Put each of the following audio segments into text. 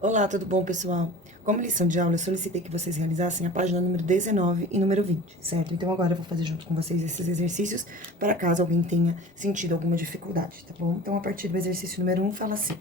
Olá, tudo bom, pessoal? Como lição de aula, eu solicitei que vocês realizassem a página número 19 e número 20, certo? Então, agora eu vou fazer junto com vocês esses exercícios, para caso alguém tenha sentido alguma dificuldade, tá bom? Então, a partir do exercício número 1, fala assim: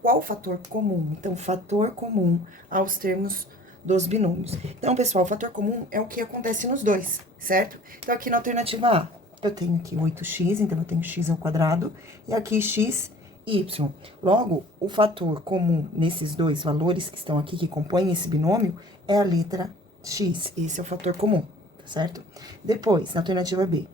qual o fator comum? Então, fator comum aos termos dos binômios. Então, pessoal, o fator comum é o que acontece nos dois, certo? Então, aqui na alternativa A, eu tenho aqui 8x, então eu tenho x ao quadrado, e aqui x y. Logo, o fator comum nesses dois valores que estão aqui, que compõem esse binômio, é a letra x. Esse é o fator comum, tá certo? Depois, na alternativa B,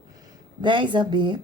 10ab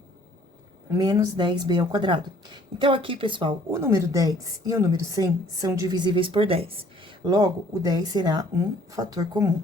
menos 10b ao quadrado. Então, aqui, pessoal, o número 10 e o número 100 são divisíveis por 10. Logo, o 10 será um fator comum.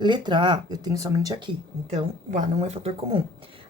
Letra A, eu tenho somente aqui, então, o A não é fator comum.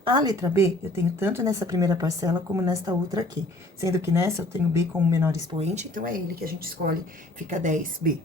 A letra B, eu tenho tanto nessa primeira parcela como nesta outra aqui. Sendo que nessa eu tenho B como menor expoente, então é ele que a gente escolhe, fica 10b.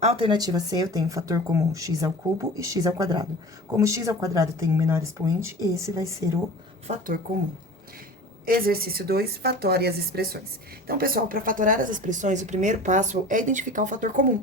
A alternativa C, eu tenho fator comum x ao cubo e x ao quadrado. Como x ao quadrado tem o menor expoente, esse vai ser o fator comum. Exercício 2, fatore as expressões. Então, pessoal, para fatorar as expressões, o primeiro passo é identificar o fator comum.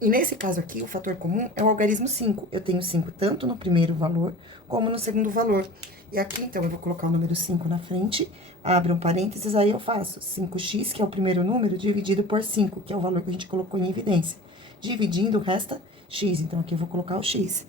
E nesse caso aqui, o fator comum é o algarismo 5. Eu tenho 5 tanto no primeiro valor como no segundo valor. E aqui, então, eu vou colocar o número 5 na frente, abro um parênteses, aí eu faço 5x, que é o primeiro número, dividido por 5, que é o valor que a gente colocou em evidência. Dividindo, resta x. Então, aqui eu vou colocar o x.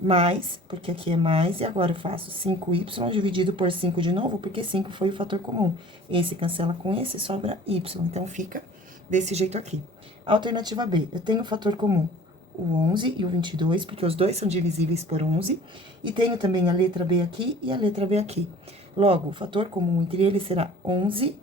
Mais, porque aqui é mais, e agora eu faço 5y dividido por 5 de novo, porque 5 foi o fator comum. Esse cancela com esse, sobra y. Então, fica desse jeito aqui. Alternativa B, eu tenho o fator comum, o 11 e o 22, porque os dois são divisíveis por 11. E tenho também a letra B aqui e a letra B aqui. Logo, o fator comum entre eles será 11b.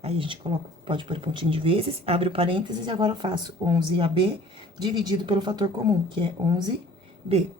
Aí, a gente coloca, pode pôr pontinho de vezes, abre o parênteses, e agora eu faço 11ab dividido pelo fator comum, que é 11b.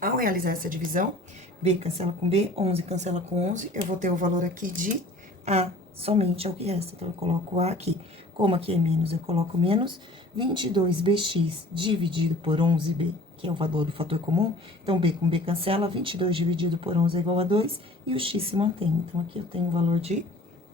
Ao realizar essa divisão, B cancela com B, 11 cancela com 11, eu vou ter o valor aqui de A, somente é o que resta. Então, eu coloco A aqui. Como aqui é menos, eu coloco menos. 22bx dividido por 11b, que é o valor do fator comum. Então, B com B cancela, 22 dividido por 11 é igual a 2, e o x se mantém. Então, aqui eu tenho o valor de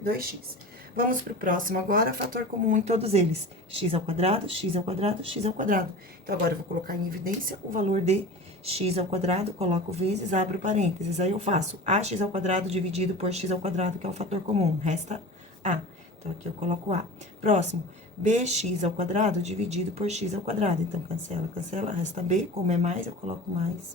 2x. Vamos para o próximo agora, fator comum em todos eles. X ao quadrado, x ao quadrado, x ao quadrado. Então, agora eu vou colocar em evidência o valor de x ao quadrado, coloco vezes, abro parênteses. Aí eu faço ax ao quadrado dividido por x ao quadrado, que é o fator comum. Resta a. Então, aqui eu coloco a. Próximo, bx ao quadrado dividido por x ao quadrado. Então, cancela, cancela, resta b. Como é mais, eu coloco mais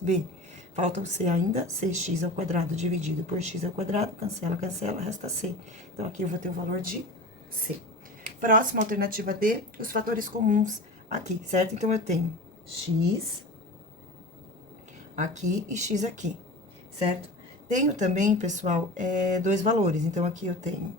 b. Falta o c ainda, cx ao quadrado dividido por x ao quadrado. Cancela, cancela, resta c. Então, aqui eu vou ter o valor de c. Próxima alternativa D, os fatores comuns aqui, certo? Então, eu tenho x aqui e x aqui, certo? Tenho também, pessoal, dois valores. Então, aqui eu tenho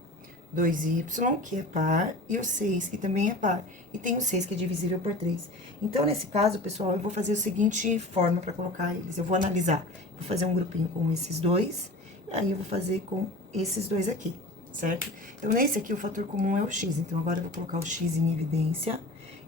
2y, que é par, e o 6, que também é par. E tem o 6, que é divisível por 3. Então, nesse caso, pessoal, eu vou fazer a seguinte forma para colocar eles. Eu vou analisar. Vou fazer um grupinho com esses dois, e aí eu vou fazer com esses dois aqui, certo? Então, nesse aqui, o fator comum é o x. Então, agora eu vou colocar o x em evidência.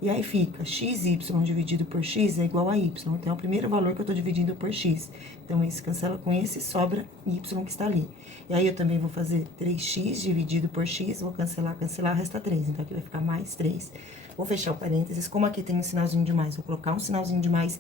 E aí fica xy dividido por x é igual a y. Então, é o primeiro valor que eu tô dividindo por x. Então, esse cancela com esse, sobra y que está ali. E aí, eu também vou fazer 3x dividido por x, vou cancelar, cancelar, resta 3. Então, aqui vai ficar mais 3. Vou fechar o parênteses. Como aqui tem um sinalzinho de mais, vou colocar um sinalzinho de mais.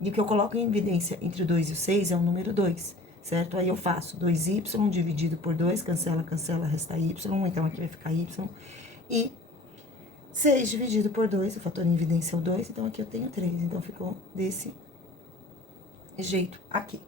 E o que eu coloco em evidência entre o 2 e o 6 é o número 2, certo? Aí, eu faço 2y dividido por 2, cancela, cancela, resta y. Então, aqui vai ficar y. E 6 dividido por 2, o fator em evidência é o 2, então aqui eu tenho 3. Então, ficou desse jeito aqui,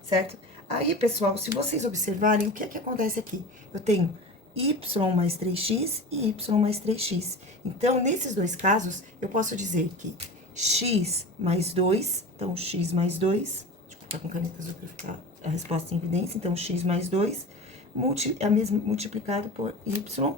certo? Aí, pessoal, se vocês observarem, o que é que acontece aqui? Eu tenho y mais 3x e y mais 3x. Então, nesses dois casos, eu posso dizer que x mais 2, então, x mais 2, deixa eu colocar com caneta azul para ficar a resposta em evidência. Então, x mais 2 é mesmo multiplicado por y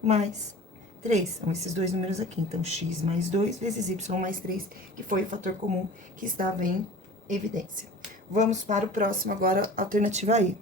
mais 3, são esses dois números aqui. Então, x mais 2 vezes y mais 3, que foi o fator comum que estava em evidência. Vamos para o próximo agora, alternativa E.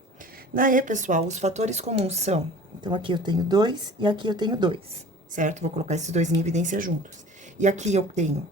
Na E, pessoal, os fatores comuns são... Então, aqui eu tenho 2 e aqui eu tenho 2, certo? Vou colocar esses dois em evidência juntos. E aqui eu tenho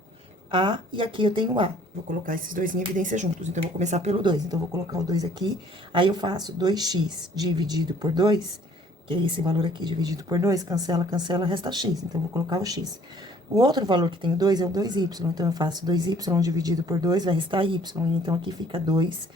A e aqui eu tenho A. Vou colocar esses dois em evidência juntos. Então, eu vou começar pelo 2. Então, vou colocar o 2 aqui. Aí, eu faço 2x dividido por 2, que é esse valor aqui dividido por 2, cancela, cancela, resta x. Então, eu vou colocar o x. O outro valor que tem 2 é o 2y. Então, eu faço 2y dividido por 2, vai restar y. Então, aqui fica 2x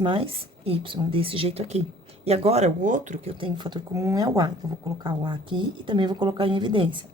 mais y, desse jeito aqui. E agora, o outro que eu tenho fator comum é o a. Então, eu vou colocar o a aqui e também vou colocar em evidência.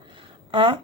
A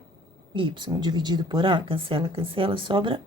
y dividido por a, cancela, cancela, sobra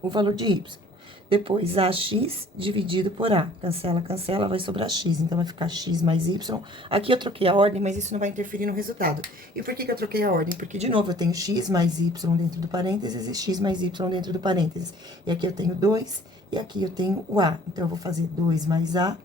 o valor de y. Depois, ax dividido por a, cancela, cancela, vai sobrar x. Então, vai ficar x mais y. Aqui eu troquei a ordem, mas isso não vai interferir no resultado. E por que que eu troquei a ordem? Porque, de novo, eu tenho x mais y dentro do parênteses e x mais y dentro do parênteses. E aqui eu tenho 2 e aqui eu tenho o a. Então, eu vou fazer 2 mais a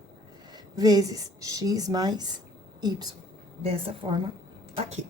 vezes x mais y. Dessa forma, aqui.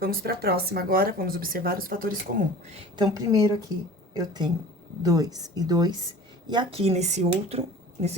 Vamos para a próxima agora, vamos observar os fatores comuns. Então, primeiro aqui, eu tenho 2 e 2, e aqui nesses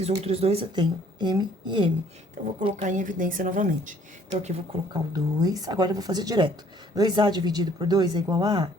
outros dois eu tenho m e m. Então, eu vou colocar em evidência novamente. Então, aqui eu vou colocar o 2, agora eu vou fazer direto. 2a dividido por 2 é igual a a,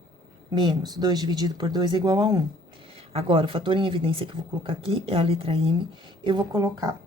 menos 2 dividido por 2 é igual a 1. Agora, o fator em evidência que eu vou colocar aqui é a letra m, eu vou colocar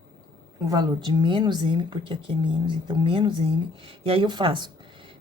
o valor de menos m, porque aqui é menos, então menos m, e aí eu faço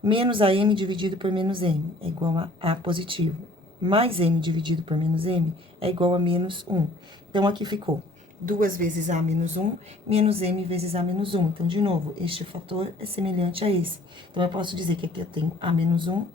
menos am dividido por menos m é igual a positivo, mais m dividido por menos m é igual a menos 1. Então, aqui ficou 2 vezes a menos 1, menos m vezes a menos 1. Então, de novo, este fator é semelhante a esse. Então, eu posso dizer que aqui eu tenho a menos 1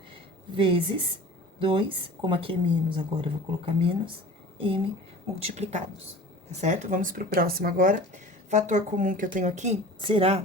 vezes 2, como aqui é menos, agora eu vou colocar menos m multiplicados, tá certo? Vamos para o próximo agora. Fator comum que eu tenho aqui será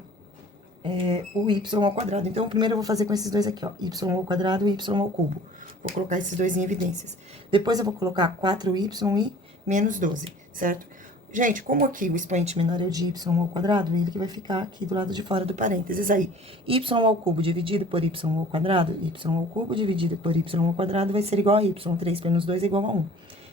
o y ao quadrado. Então, primeiro eu vou fazer com esses dois aqui, ó, y ao quadrado e y ao cubo. Vou colocar esses dois em evidências. Depois, eu vou colocar 4y e menos 12, certo? Gente, como aqui o expoente menor é o de y ao quadrado, ele que vai ficar aqui do lado de fora do parênteses aí. Y ao cubo dividido por y ao quadrado, y ao cubo dividido por y ao quadrado vai ser igual a y. 3 menos 2 é igual a 1.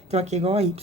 Então, aqui é igual a y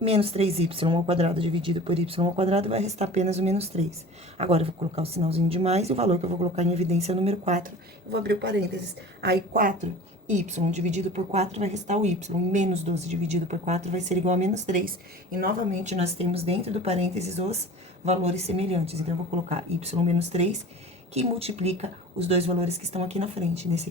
menos 3y ao quadrado dividido por y ao quadrado vai restar apenas o menos 3. Agora, eu vou colocar o sinalzinho de mais e o valor que eu vou colocar em evidência é o número 4. Eu vou abrir o parênteses. Aí, 4y dividido por 4 vai restar o y. Menos 12 dividido por 4 vai ser igual a menos 3. E, novamente, nós temos dentro do parênteses os valores semelhantes. Então, eu vou colocar y menos 3, que multiplica os dois valores que estão aqui na frente. Nesse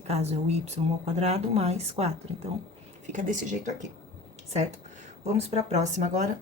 caso, é o y ao quadrado mais 4. Então, fica desse jeito aqui, certo? Vamos para a próxima agora,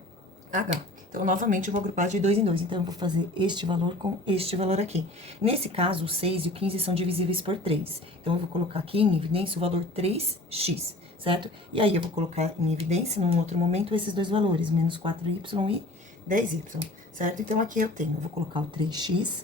h. Então, novamente, eu vou agrupar de 2 em 2. Então, eu vou fazer este valor com este valor aqui. Nesse caso, o 6 e o 15 são divisíveis por 3. Então, eu vou colocar aqui em evidência o valor 3x, certo? E aí, eu vou colocar em evidência, num outro momento, esses dois valores, menos 4y e 10y, certo? Então, aqui eu vou colocar o 3x,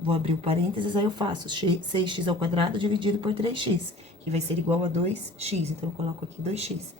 vou abrir o parênteses, aí eu faço 6x ao quadrado dividido por 3x, que vai ser igual a 2x. Então, eu coloco aqui 2x.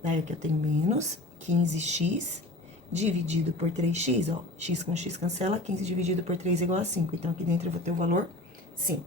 Daí, aqui eu tenho menos 15x dividido por 3x, ó. X com x cancela, 15 dividido por 3 é igual a 5. Então, aqui dentro eu vou ter o valor 5.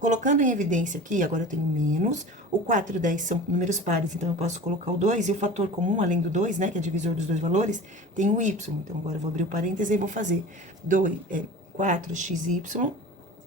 Colocando em evidência aqui, agora eu tenho menos, o 4 e o 10 são números pares, então eu posso colocar o 2, e o fator comum, além do 2, né, que é divisor dos dois valores, tem o y. Então, agora eu vou abrir o parêntese e vou fazer 4xy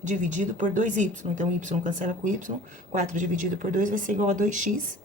dividido por 2y. Então, y cancela com y, 4 dividido por 2 vai ser igual a 2x,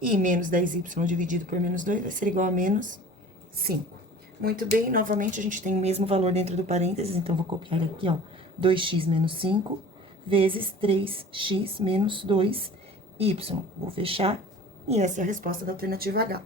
e menos 10y dividido por menos 2 vai ser igual a menos 5. Muito bem, novamente a gente tem o mesmo valor dentro do parênteses, então vou copiar aqui, ó, 2x menos 5 vezes 3x menos 2y. Vou fechar, e essa é a resposta da alternativa H.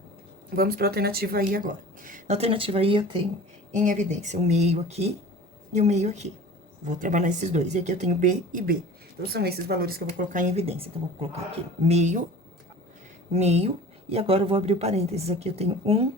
Vamos para a alternativa I agora. Na alternativa I eu tenho em evidência o meio aqui e o meio aqui. Vou trabalhar esses dois, e aqui eu tenho B e B. Então, são esses valores que eu vou colocar em evidência. Então, vou colocar aqui meio, e agora eu vou abrir o parênteses. Aqui eu tenho 1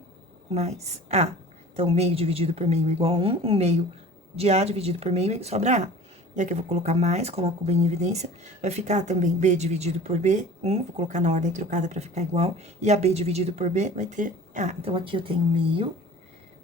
mais A. Então, meio dividido por meio é igual a 1, meio de A dividido por meio sobra A. E aqui eu vou colocar mais, coloco bem em evidência. Vai ficar também B dividido por B, 1, vou colocar na ordem trocada para ficar igual. E AB dividido por B vai ter A. Então, aqui eu tenho meio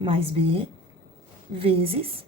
mais B vezes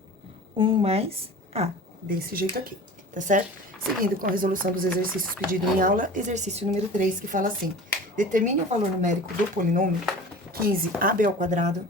1 mais A. Desse jeito aqui, tá certo? Seguindo com a resolução dos exercícios pedidos em aula, exercício número 3, que fala assim: determine o valor numérico do polinômio 15ab ao quadrado.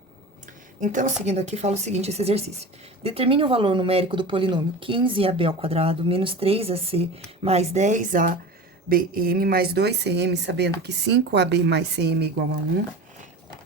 Então, seguindo aqui, fala o seguinte, esse exercício. Determine o valor numérico do polinômio 15ab ao quadrado menos 3ac mais 10abm mais 2cm, sabendo que 5ab mais cm é igual a 1,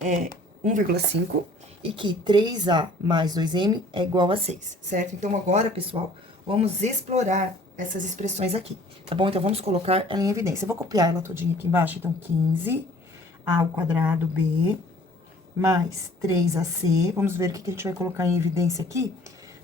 é 1,5. e que 3A mais 2M é igual a 6, certo? Então, agora, pessoal, vamos explorar essas expressões aqui, tá bom? Então, vamos colocar ela em evidência. Eu vou copiar ela todinha aqui embaixo. Então, 15A ao quadrado B mais 3AC. Vamos ver o que a gente vai colocar em evidência aqui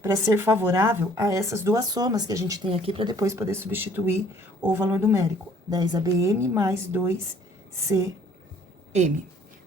para ser favorável a essas duas somas que a gente tem aqui, para depois poder substituir o valor numérico. 10ABM mais 2CM.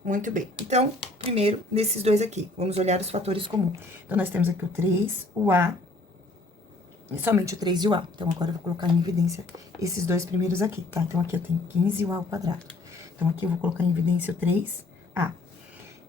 Muito bem. Então, primeiro, nesses dois aqui, vamos olhar os fatores comuns. Então, nós temos aqui o 3, o A, e somente o 3 e o A. Então, agora eu vou colocar em evidência esses dois primeiros aqui, tá? Então, aqui eu tenho 15 e o A ao quadrado. Então, aqui eu vou colocar em evidência o 3A.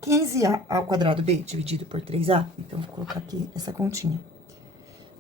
15A ao quadrado B dividido por 3A. Então, eu vou colocar aqui essa continha.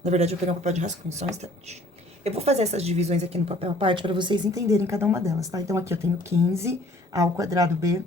Na verdade, eu vou pegar um papel de rascunho, só um instante. Eu vou fazer essas divisões aqui no papel à parte para vocês entenderem cada uma delas, tá? Então, aqui eu tenho 15A ao quadrado B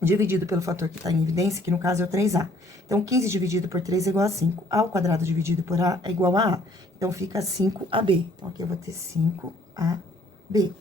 dividido pelo fator que está em evidência, que no caso é o 3A. Então, 15 dividido por 3 é igual a 5. A ao quadrado dividido por A é igual a A. Então, fica 5AB. Então, aqui eu vou ter 5AB.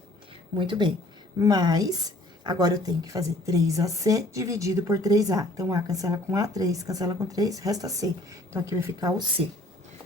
Muito bem. Mais, agora eu tenho que fazer 3AC dividido por 3A. Então, A cancela com A, 3 cancela com 3, resta C. Então, aqui vai ficar o C,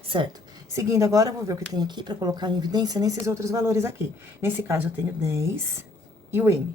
certo? Seguindo agora, eu vou ver o que tem aqui para colocar em evidência nesses outros valores aqui. Nesse caso, eu tenho 10 e o M.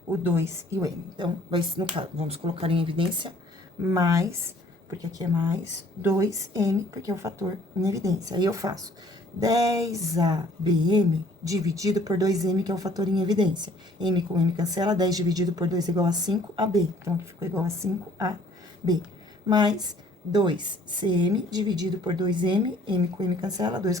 O 2 e o M. Então, no caso, vamos colocar em evidência mais, porque aqui é mais, 2M, porque é o fator em evidência. Aí eu faço 10ABM dividido por 2M, que é o fator em evidência. M com M cancela, 10 dividido por 2 é igual a 5AB. Então, aqui ficou igual a 5AB. Mais 2CM dividido por 2M, M com M cancela, 2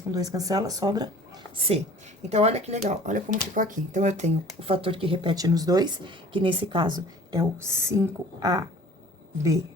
com 2 cancela, sobra C. Então, olha que legal, olha como ficou aqui. Então, eu tenho o fator que repete nos dois, que nesse caso é o 5AB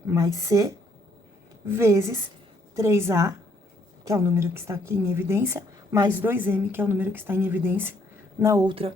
mais C, vezes 3A, que é o número que está aqui em evidência, mais 2M, que é o número que está em evidência na outra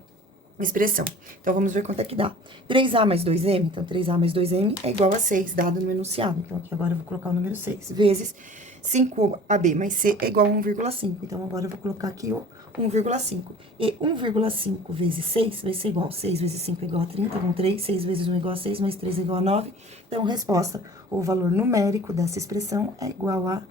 expressão. Então, vamos ver quanto é que dá. 3A mais 2M, então 3A mais 2M é igual a 6, dado no enunciado. Então, aqui agora eu vou colocar o número 6, vezes 5AB mais C é igual a 1,5. Então, agora eu vou colocar aqui o 1,5. E 1,5 vezes 6 vai ser igual. 6 vezes 5 é igual a 30, vão 3. 6 vezes 1 é igual a 6, mais 3 é igual a 9. Então, resposta, o valor numérico dessa expressão é igual a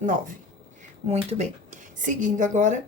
9. Muito bem. Seguindo agora,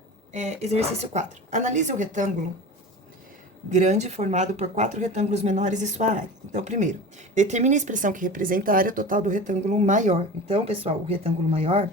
exercício 4. Analise o retângulo grande formado por 4 retângulos menores e sua área. Então, primeiro, determine a expressão que representa a área total do retângulo maior. Então, pessoal, o retângulo maior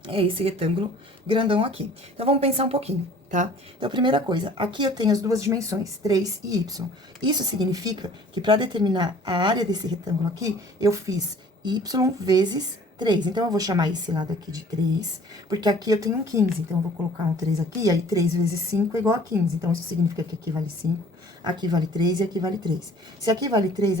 é esse retângulo grandão aqui. Então, vamos pensar um pouquinho, tá? Então, primeira coisa, aqui eu tenho as duas dimensões, 3 e y. Isso significa que para determinar a área desse retângulo aqui, eu fiz y vezes 3. Então, eu vou chamar esse lado aqui de 3, porque aqui eu tenho um 15. Então, eu vou colocar um 3 aqui, e aí 3 vezes 5 é igual a 15. Então, isso significa que aqui vale 5, aqui vale 3 e aqui vale 3. Se aqui vale 3,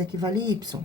aqui vale y,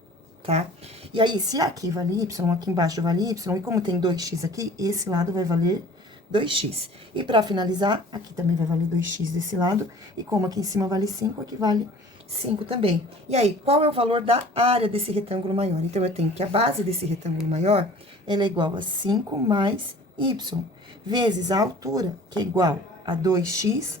tá? E aí, se aqui vale y, aqui embaixo vale y, e como tem 2x aqui, esse lado vai valer 2x. E para finalizar, aqui também vai valer 2x desse lado, e como aqui em cima vale 5, aqui vale 5 também. E aí, qual é o valor da área desse retângulo maior? Então, eu tenho que a base desse retângulo maior, ela é igual a 5 mais y, vezes a altura, que é igual a 2x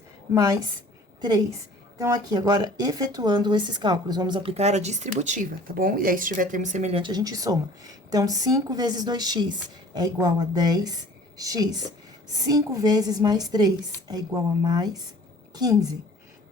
mais 3. Então, aqui, agora, efetuando esses cálculos, vamos aplicar a distributiva, tá bom? E aí, se tiver termo semelhante, a gente soma. Então, 5 vezes 2x é igual a 10x. 5 vezes mais 3 é igual a mais 15.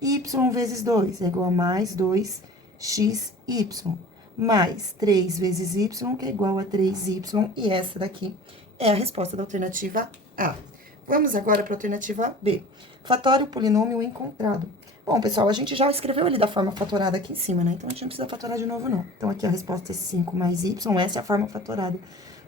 Y vezes 2 é igual a mais 2xy. Mais 3 vezes y, que é igual a 3y. E essa daqui é a resposta da alternativa A. Vamos agora para a alternativa B. Fatório polinômio encontrado. Bom, pessoal, a gente já escreveu ali da forma fatorada aqui em cima, né? Então, a gente não precisa fatorar de novo, não. Então, aqui a resposta é 5 mais y. Essa é a forma fatorada.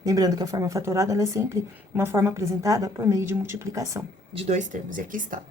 Lembrando que a forma fatorada, ela é sempre uma forma apresentada por meio de multiplicação de dois termos. E aqui está.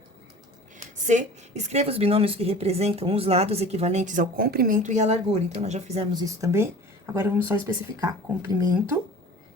C, escreva os binômios que representam os lados equivalentes ao comprimento e à largura. Então, nós já fizemos isso também. Agora, vamos só especificar. Comprimento,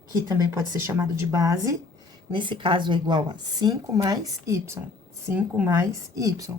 que também pode ser chamado de base. Nesse caso, é igual a 5 mais y. 5 mais y.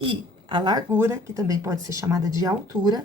E a largura, que também pode ser chamada de altura,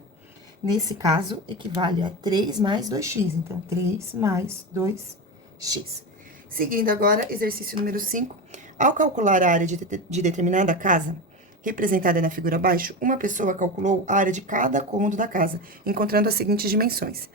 nesse caso, equivale a 3 mais 2x. Então, 3 mais 2x. Seguindo agora, exercício número 5. Ao calcular a área de determinada casa, representada na figura abaixo, uma pessoa calculou a área de cada cômodo da casa, encontrando as seguintes dimensões.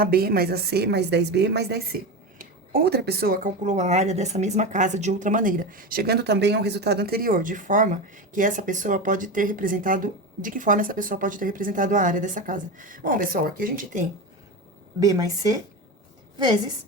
AB mais AC mais 10B mais 10C. Outra pessoa calculou a área dessa mesma casa de outra maneira, chegando também ao resultado anterior, de forma que essa pessoa pode ter representado... De que forma essa pessoa pode ter representado a área dessa casa? Bom, pessoal, aqui a gente tem B mais C vezes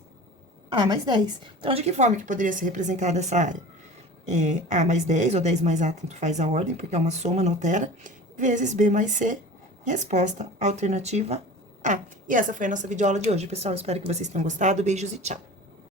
A mais 10. Então, de que forma que poderia ser representada essa área? A mais 10 ou 10 mais A, tanto faz a ordem, porque é uma soma, não altera, vezes B mais C, resposta alternativa A. E essa foi a nossa videoaula de hoje, pessoal. Espero que vocês tenham gostado. Beijos e tchau!